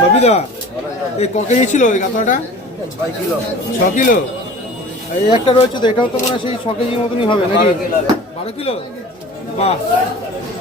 বাপিদা এই ক কেজি ছিল ওই কাতলাটা? 6 কিলো। 6 কিলো। এই একটা রয়েছে তো, এটাও তো মনে হয় সেই 6 কেজির মতনই হবে নাকি? 12 কিলো। বাহ,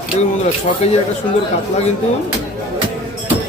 দেখুন বন্ধুরা 6 কেজির একটা সুন্দর কাতলা কিন্তু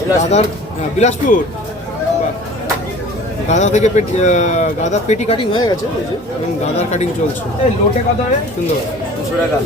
গাদার, বিলাসপুর। বাহ, গাদা থেকে গাদা পেটি কাটিং হয়ে গেছে এবং গাদার কাটিং চলছে। লোটে কত রে? সুন্দর। 200 টাকা।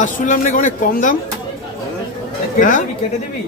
আজ শুনলাম নাকি অনেক কম দাম। হ্যাঁ, কেটে দিবি?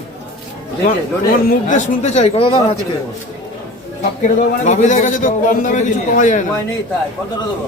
তোমার মুখ দিয়ে শুনতে চাই কত দাম আজকে। সব কেটে দেবো মানে? বাপিদার কাছে তো কম দামে কিছু পাওয়া যায় না। নেই তাই কতটা দেবো?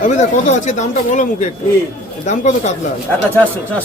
বাপিদা কত আজকে দামটা বলো মুখে একটু। দাম কত কাতলা?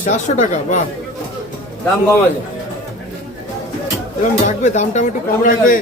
400 টাকা। বাহ, দাম কম আছে। এরকম রাখবে, দামটা একটু কম রাখবে,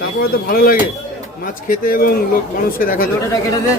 তারপরে তো ভালো লাগে মাছ খেতে এবং লোক মানুষকে দেখাতে। লোটেটা কেটে দে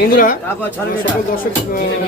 বন্ধুরা, তারপর ছাড়বে। সকল দর্শক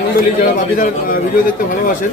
মন্ডলী যারা বাপিদার ভিডিও দেখতে ভালোবাসেন,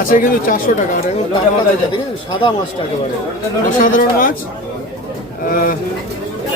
আছে কিন্তু 400 টাকা। আর এখন সাদা মাছটা একেবারে অসাধারণ মাছ,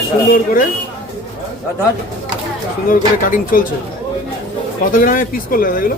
সুন্দর করে কাটিং চলছে। কত গ্রামে পিস করলে এগুলো?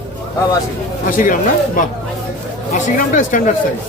80 গ্রাম না? বাহ, 80 গ্রামটা স্ট্যান্ডার্ড সাইজ।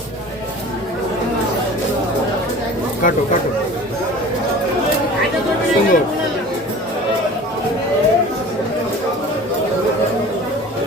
কাটো সুন্দর।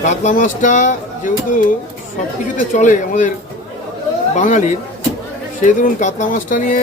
কাতলা মাছটা যেহেতু সব কিছুতে চলে আমাদের বাঙালির, সেই ধরুন কাতলা মাছটা নিয়ে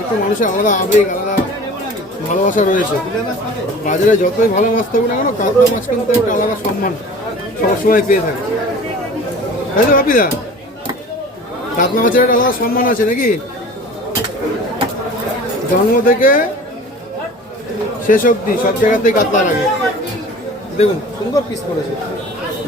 একটু মানুষের আলাদা আবেগ, আলাদা ভালোবাসা রয়েছে। বাজারে যতই ভালো মাছ থাকুক না কেন, কাতলা মাছ কিন্তু একটা আলাদা সম্মান সবসময় পেয়ে থাকে, তাই তো বাপিদা? কাতলা মাছের একটা আলাদা সম্মান আছে নাকি? জন্ম থেকে শেষ অবধি সব জায়গাতেই কাতলা লাগে। দেখুন সুন্দর পিস করেছে,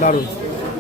দারুণ।